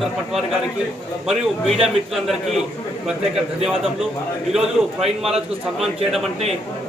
రామచంద్ర పట్వారి గారికి మరియు మీడియా మిత్రులందరికీ ప్రత్యేక ధన్యవాదములు. ఈరోజు ప్రవీణ్ మహారాజ్కు సన్మానం చేయడం అంటే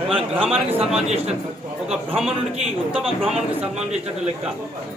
మన గ్రామానికి సన్మానం చేసినట్టు, ఒక బ్రాహ్మణుడికి ఉత్తమ బ్రాహ్మణుడికి సన్మానం చేసినట్టు లెక్క.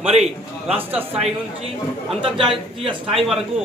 మరి రాష్ట్ర స్థాయి నుంచి అంతర్జాతీయ స్థాయి వరకు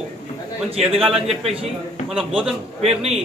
మంచి ఎదగాలని చెప్పేసి మన బోధన్ పేరుని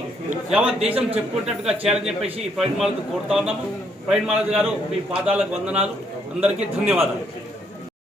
యావత్ దేశం చెప్పుకునేటట్టుగా చేయాలని చెప్పేసి ప్రవీణ్ మహారాజ్ కోరుతా ఉన్నాము. ప్రవీణ్ మహారాజ్ గారు మీ పాదాలకు వందనాలు, అందరికీ ధన్యవాదాలు.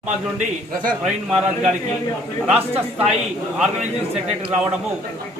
సమాజ్ నుండి ప్రవీణ్ మహారాజ్ గారికి రాష్ట్ర స్థాయి ఆర్గనైజింగ్ సెక్రటరీ రావడము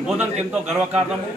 బోధనకు ఎంతో గర్వకారణము.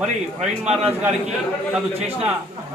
మరి ప్రవీణ్ మహారాజ్ గారికి తను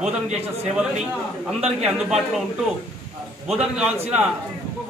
బోధన చేసిన సేవల్ని అందరికీ అందుబాటులో ఉంటూ బోధన కావాల్సిన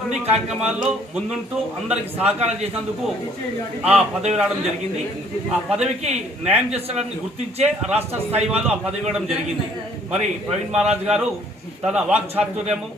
అన్ని కార్యక్రమాల్లో ముందుంటూ అందరికి సహకారం చేసినందుకు ఆ పదవి రావడం జరిగింది. ఆ పదవికి న్యాయం చేస్తాడని గుర్తించే రాష్ట్ర స్థాయి వాళ్ళు ఆ పదవి ఇవ్వడం జరిగింది. మరి ప్రవీణ్ మహారాజ్ గారు తన వాక్చాతుర్యము,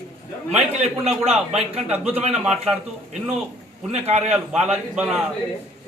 మైక్ లేకుండా కూడా మైక్ కంటే అద్భుతమైన మాట్లాడుతూ ఎన్నో పుణ్యకార్యాలు బాలాజీ మన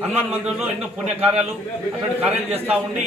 హనుమాన్ మందిరంలో ఎన్నో పుణ్యకార్యాలు అటువంటి కార్యాలు చేస్తూ ఉండి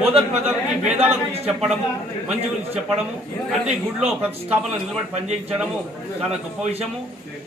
బోధన ప్రజలకి వేదాల గురించి చెప్పడము, మంచి గురించి చెప్పడము, అన్ని గుడిలో ప్రతిష్టాపన నిలబడి పనిచేయించడము చాలా గొప్ప విషయము.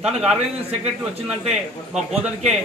తనకు ఆర్గనైజింగ్ సెక్రటరీ వచ్చిందంటే మా బోధనకే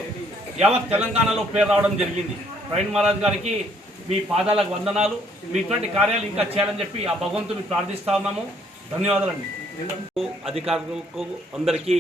యావత్ తెలంగాణలో పేరు రావడం జరిగింది. ప్రవీణ్ మహారాజ్ గారికి మీ పాదాలకు వందనాలు. మీ ఇటువంటి కార్యాలు ఇంకా చేయాలని చెప్పి ఆ భగవంతుని ప్రార్థిస్తా ఉన్నాము. ధన్యవాదాలండి. అధికారులకు అందరికీ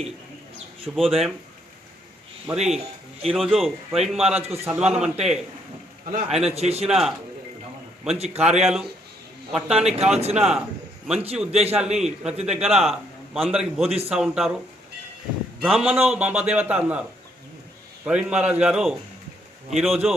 శుభోదయం. మరి ఈరోజు ప్రవీణ్ మహారాజ్కు సన్మానం అంటే ఆయన చేసిన మంచి కార్యాలు, పట్టణానికి కావాల్సిన మంచి ఉద్దేశాల్ని ప్రతి దగ్గర మా అందరికి బోధిస్తూ ఉంటారు. బ్రాహ్మణో మమదేవత అన్నారు ప్రవీణ్ మహారాజ్ గారు. ఈరోజు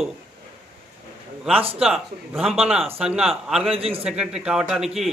రాష్ట్ర బ్రాహ్మణ సంఘ ఆర్గనైజింగ్ సెక్రటరీ కావటానికి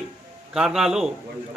కారణాలు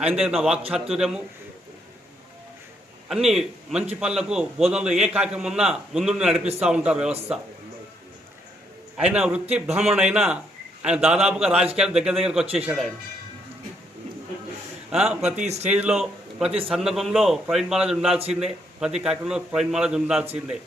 ఆయన దగ్గర వాక్చాతుర్యము, అన్ని మంచి పనులకు బోధనలో ఏ కార్యక్రమం ఉన్నా ముందుండి నడిపిస్తూ ఉంటారు వ్యవస్థ. ఆయన వృత్తి బ్రాహ్మణుడు అయినా ఆయన దాదాపుగా రాజకీయాలు దగ్గరకు వచ్చేసాడు. ఆయన ప్రతి స్టేజ్లో ప్రతి సందర్భంలో ప్రవీణ్ మహారాజ్ ఉండాల్సిందే, ప్రతి కార్యక్రమంలో ప్రవీణ్ మహారాజ్ ఉండాల్సిందే.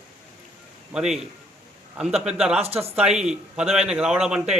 మరి అంత పెద్ద రాష్ట్ర స్థాయి పదవి ఆయనకు రావడం అంటే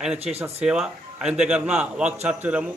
ఆయన చేసిన సేవ, ఆయన దగ్గర ఉన్న వాక్చాతుర్యము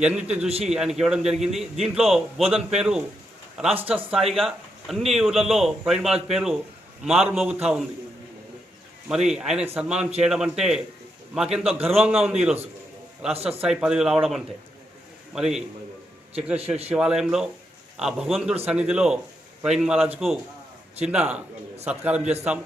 ఇవన్నిటిని చూసి ఆయనకి ఇవ్వడం జరిగింది. దీంట్లో బోధన్ పేరు రాష్ట్ర స్థాయిగా అన్ని ఊళ్ళల్లో ప్రవీణ్ మహారాజ్ పేరు మారుమోగుతూ ఉంది. మరి ఆయనకు సన్మానం చేయడం అంటే మాకెంతో గర్వంగా ఉంది. ఈరోజు రాష్ట్ర స్థాయి పదవి రావడం అంటే మరి చక్రేశ్వర శివాలయంలో ఆ భగవంతుడి సన్నిధిలో ప్రవీణ్ మహారాజ్కు చిన్న సత్కారం చేస్తాం.